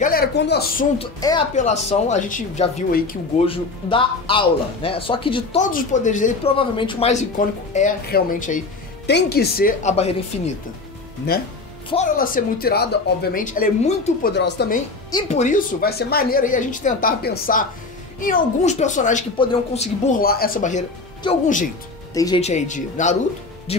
Galera, quando o assunto é apelação, a gente já viu aí que o Gojo dá aula, né? Só que de todos os poderes dele, provavelmente o mais icônico é realmente aí, tem que ser a barreira infinita, né? Fora ela ser muito irada, obviamente, ela é muito poderosa também, e por isso vai ser maneiro aí a gente tentar pensar em alguns personagens que poderiam conseguir burlar essa barreira de algum jeito. Tem gente aí de Naruto, de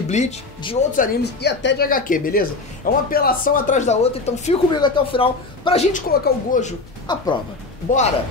Bleach, de outros animes e até de HQ, beleza? É uma apelação atrás da outra, então fica comigo até o final pra gente colocar o Gojo à prova. Bora!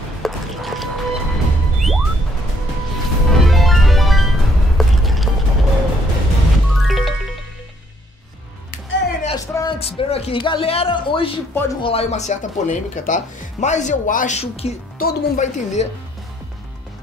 Ei, Nestranks, Breno aqui. Galera, hoje pode rolar aí uma certa polêmica, tá? Mas eu acho que todo mundo vai entender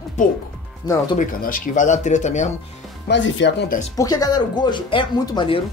um pouco. Não, tô brincando, acho que vai dar treta mesmo. Mas enfim, acontece. Porque, galera, o Gojo é muito maneiro.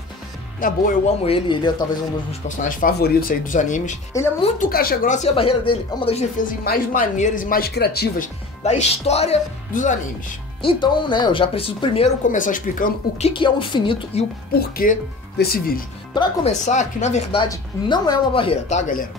Na boa, eu amo ele. Ele é talvez um dos meus personagens favoritos aí dos animes. Ele é muito caixa grossa e a barreira dele é uma das defesas mais maneiras e mais criativas da história dos animes. Então, né, eu já preciso primeiro começar explicando o que é o infinito e o porquê desse vídeo. Pra começar, que na verdade não é uma barreira, tá, galera?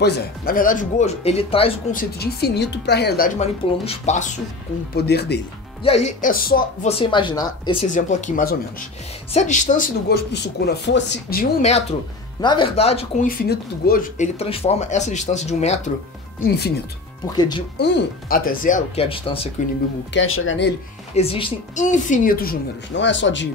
Pois é, na verdade o Gojo, ele traz o conceito de infinito pra realidade manipulando o espaço com o poder dele. E aí, é só você imaginar esse exemplo aqui, mais ou menos. Se a distância do Gojo pro Sukuna fosse de 1 metro, na verdade, com o infinito do Gojo, ele transforma essa distância de 1 metro em infinito. Porque de 1 até 0, que é a distância que o inimigo quer chegar nele, existem infinitos números. Não é só de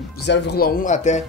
0,1 até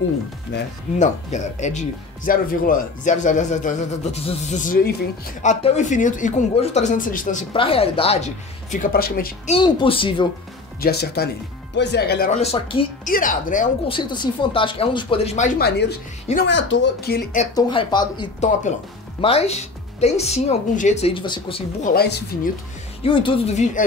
1, né? Não, galera, é de 0,000, enfim, até o infinito, e com o Gojo trazendo essa distância pra realidade, fica praticamente impossível de acertar nele. Pois é, galera, olha só que irado, né? É um conceito assim fantástico, é um dos poderes mais maneiros, e não é à toa que ele é tão hypado e tão apelão. Mas tem sim alguns jeitos aí de você conseguir burlar esse infinito, e o intuito do vídeo é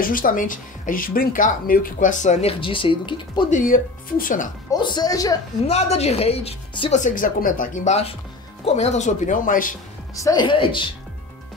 justamente a gente brincar meio que com essa nerdice aí do que poderia funcionar. Ou seja, nada de hate. Se você quiser comentar aqui embaixo, comenta a sua opinião, mas sem hate,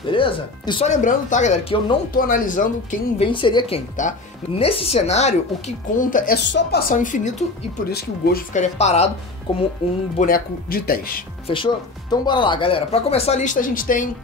beleza? E só lembrando, tá, galera, que eu não tô analisando quem venceria quem, tá? Nesse cenário, o que conta é só passar o infinito, e por isso que o Gojo ficaria parado como um boneco de teste. Fechou? Então bora lá, galera. Pra começar a lista, a gente tem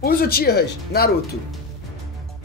os Uchihas, Naruto.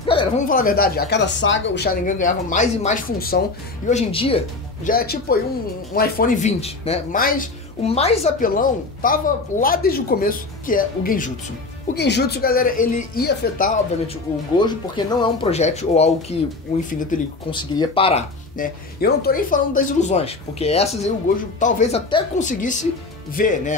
Galera, vamos falar a verdade, a cada saga o Sharingan ganhava mais e mais função, e hoje em dia já é tipo aí um iPhone 20, né? Mas o mais apelão tava lá desde o começo, que é o Genjutsu. O Genjutsu, galera, ele ia afetar, obviamente, o Gojo, porque não é um projétil ou algo que o infinito ele conseguiria parar, né? E eu não tô nem falando das ilusões, porque essas aí o Gojo talvez até conseguisse ver, né,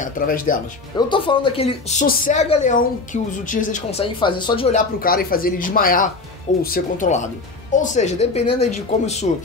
através delas. Eu tô falando daquele sossega-leão que os Uchihas eles conseguem fazer só de olhar pro cara e fazer ele desmaiar ou ser controlado. Ou seja, dependendo de como isso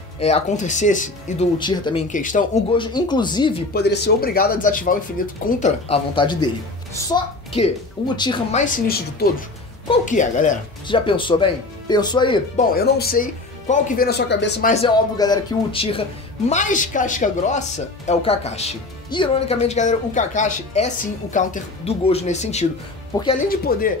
acontecesse e do Uchiha também em questão, o Gojo, inclusive, poderia ser obrigado a desativar o infinito contra a vontade dele. Só que o Uchiha mais sinistro de todos, qual que é, galera? Você já pensou bem? Pensou aí? Bom, eu não sei qual que vem na sua cabeça, mas é óbvio, galera, que o Uchiha mais casca grossa é o Kakashi. E, ironicamente, galera, o Kakashi é sim o counter do Gojo nesse sentido. Porque além de poder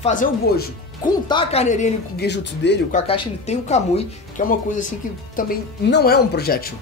fazer o Gojo contar a carneirinha com o Genjutsu dele, o Kakashi ele tem o Kamui, que é uma coisa assim que também não é um projétil.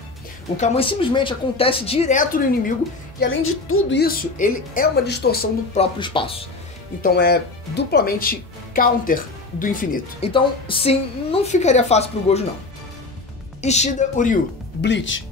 O Kamui simplesmente acontece direto no inimigo e, além de tudo isso, ele é uma distorção do próprio espaço. Então é duplamente counter do infinito. Então, sim, não ficaria fácil pro Gojo, não. Ishida Uryu, Bleach.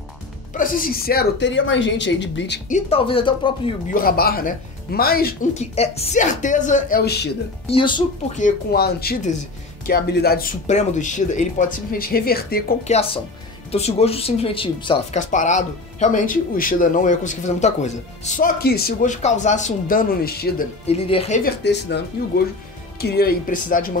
Pra ser sincero, teria mais gente aí de Bleach e talvez até o próprio Yurabara, né? Mas um que é certeza é o Ishida. Isso porque com a antítese, que é a habilidade suprema do Ishida, ele pode simplesmente reverter qualquer ação. Então se o Gojo simplesmente, sei lá, ficasse parado, realmente o Ishida não ia conseguir fazer muita coisa. Só que se o Gojo causasse um dano no Ishida, ele iria reverter esse dano e o Gojo queria aí precisar de uma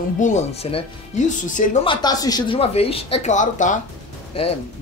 ambulância, né? Isso se ele não matasse o Ishida de uma vez, é claro, tá?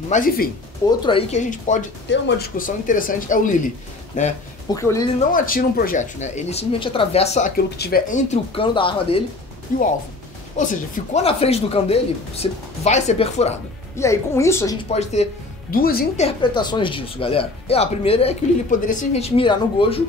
Mas enfim, outro aí que a gente pode ter uma discussão interessante é o Lily, né? Porque o Lily não atira um projétil, né? Ele simplesmente atravessa aquilo que tiver entre o cano da arma dele e o alvo. Ou seja, ficou na frente do cano dele, você vai ser perfurado. E aí, com isso, a gente pode ter duas interpretações disso, galera. A primeira é que o Lily poderia simplesmente mirar no Gojo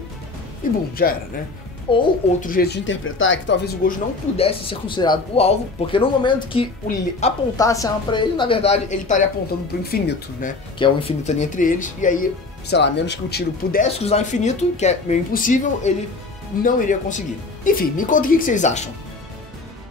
e bum, já era, né? Ou outro jeito de interpretar é que talvez o Gojo não pudesse ser considerado o alvo, porque no momento que o Lily apontasse a arma pra ele, na verdade, ele estaria apontando pro infinito, né? Que é o infinito ali entre eles, e aí, sei lá, menos que o tiro pudesse cruzar o infinito, que é meio impossível, ele não iria conseguir. Enfim, me conta o que vocês acham.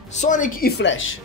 Sonic e Flash.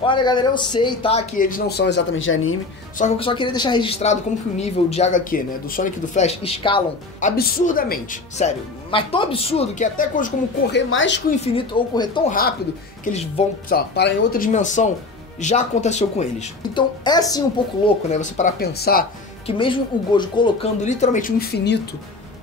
Olha, galera, eu sei, tá, que eles não são exatamente de anime, só que eu só queria deixar registrado como que o nível de HQ, né, do Sonic e do Flash escalam absurdamente, sério, mas tão absurdo que até coisas como correr mais que o infinito ou correr tão rápido que eles vão, sei lá, parar em outra dimensão, já aconteceu com eles. Então é sim um pouco louco, né, você parar a pensar que mesmo o Gojo colocando literalmente um infinito,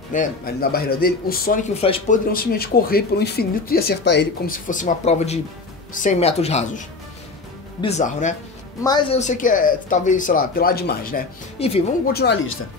né, ali na barreira dele, o Sonic e o Flash poderiam simplesmente correr pelo infinito e acertar ele como se fosse uma prova de 100 metros rasos. Bizarro, né? Mas eu sei que é, talvez, sei lá, pilar demais, né? Enfim, vamos continuar a lista.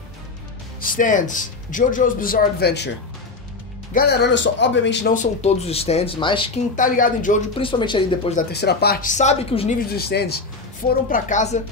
Stands, JoJo's Bizarre Adventure. Galera, olha só, obviamente não são todos os stands, mas quem tá ligado em JoJo, principalmente ali depois da terceira parte, sabe que os níveis dos stands foram pra casa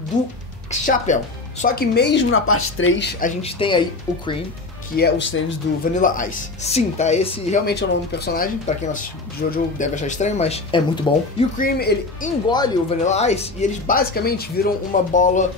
do Chapéu. Só que mesmo na parte 3, a gente tem aí o Cream, que é o stand do Vanilla Ice. Sim, tá? Esse realmente é o nome do personagem. Pra quem não assiste JoJo deve achar estranho, mas é muito bom. E o Cream, ele engole o Vanilla Ice e eles basicamente viram uma bola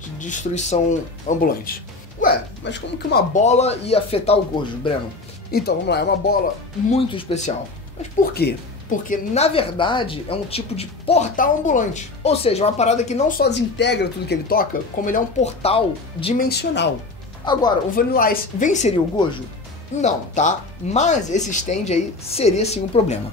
de destruição ambulante. Ué, mas como que uma bola ia afetar o Gojo, Breno? Então, vamos lá, é uma bola muito especial. Mas por quê? Porque, na verdade, é um tipo de portal ambulante. Ou seja, uma parada que não só desintegra tudo que ele toca, como ele é um portal dimensional. Agora, o Vanilla Ice venceria o Gojo? Não, tá? Mas esse stand aí seria sim um problema.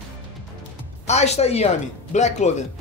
Asta e Yami, Black Clover.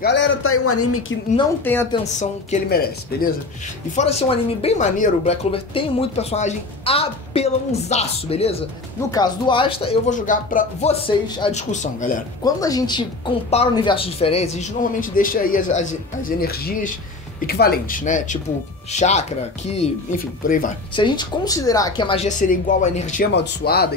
Galera, tá aí um anime que não tem a atenção que ele merece, beleza? E fora ser um anime bem maneiro, o Black Clover tem muito personagem apelãozaço, beleza? No caso do Asta, eu vou jogar pra vocês a discussão, galera. Quando a gente compara universos diferentes, a gente normalmente deixa aí as energias equivalentes, né? Tipo, chakra, ki, enfim, por aí vai. Se a gente considerar que a magia seria igual à energia amaldiçoada,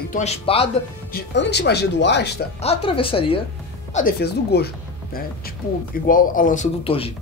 então a espada de anti-magia do Asta atravessaria a defesa do Gojo, né? Tipo, igual a lança do Toji.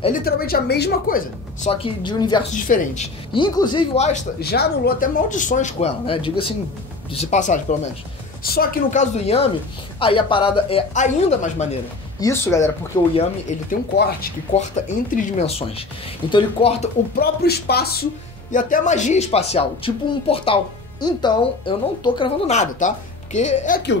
É literalmente a mesma coisa, só que de universos diferentes. E, inclusive, o Asta já anulou até maldições com ela, né? Diga assim, de passagem, pelo menos. Só que no caso do Yami, aí a parada é ainda mais maneira. Isso, galera, porque o Yami, ele tem um corte que corta entre dimensões. Então ele corta o próprio espaço e até a magia espacial, tipo um portal. Então, eu não tô cravando nada, tá? Porque é aquilo,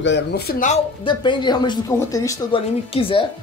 galera. No final, depende realmente do que o roteirista do anime quiser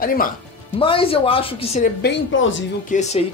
animar. Mas eu acho que seria bem plausível que esse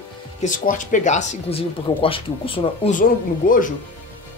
corte pegasse, inclusive porque o corte que o Kusuna usou no Gojo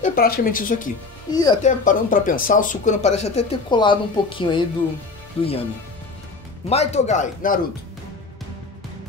é praticamente isso aqui. E até parando pra pensar, o Sukuna parece até ter colado um pouquinho aí do Yami. Maitogai, Naruto.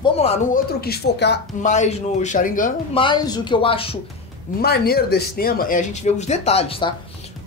Vamos lá, no outro eu quis focar mais no Sharingan, mas o que eu acho maneiro desse tema é a gente ver os detalhes, tá?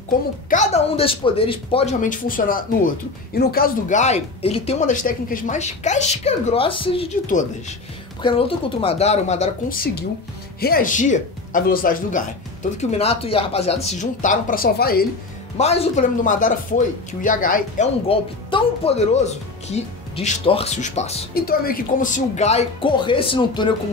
Como cada um desses poderes pode realmente funcionar no outro. E no caso do Guy, ele tem uma das técnicas mais casca-grossas de todas. Porque na luta contra o Madara conseguiu reagir à velocidade do Guy. Tanto que o Minato e a rapaziada se juntaram para salvar ele. Mas o problema do Madara foi que o Yagai é um golpe tão poderoso que distorce o espaço. Então é meio que como se o Guy corresse num túnel com o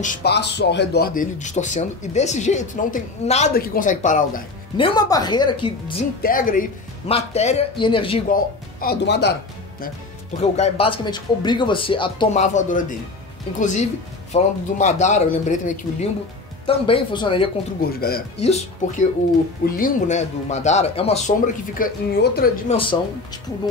espaço ao redor dele, distorcendo, e desse jeito não tem nada que consegue parar o Guy. Nenhuma barreira que desintegra aí matéria e energia igual a do Madara, né? Porque o Guy basicamente obriga você a tomar a voadora dele. Inclusive, falando do Madara, eu lembrei também que o Limbo também funcionaria contra o Gojo, galera. Isso porque o limbo, né, do Madara é uma sombra que fica em outra dimensão, tipo, num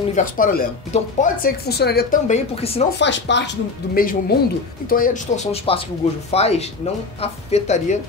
universo paralelo. Então pode ser que funcionaria também, porque se não faz parte do mesmo mundo, então aí a distorção do espaço que o Gojo faz não afetaria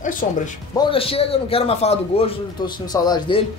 as sombras. Bom, já chega, eu não quero mais falar do Gojo, eu tô sentindo saudade dele.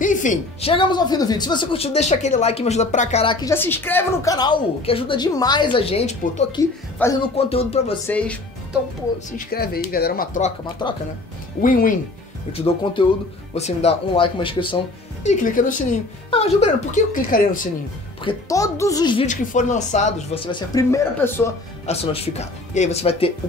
Enfim, chegamos ao fim do vídeo. Se você curtiu, deixa aquele like que me ajuda pra caraca. E já se inscreve no canal, que ajuda demais a gente, pô. Tô aqui fazendo conteúdo pra vocês. Então, pô, se inscreve aí, galera. É uma troca, né? Win-win. Eu te dou conteúdo, você me dá um like, uma inscrição e clica no sininho. Ah, mas, Breno, por que eu clicaria no sininho? Porque todos os vídeos que forem lançados, você vai ser a primeira pessoa a ser notificado. E aí você vai ter o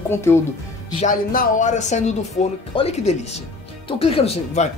conteúdo já ali na hora, saindo do forno. Olha que delícia. Então clica no sininho, vai.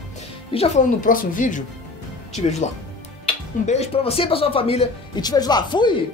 E já falando no próximo vídeo, te vejo lá. Um beijo pra você e pra sua família e te vejo lá. Fui!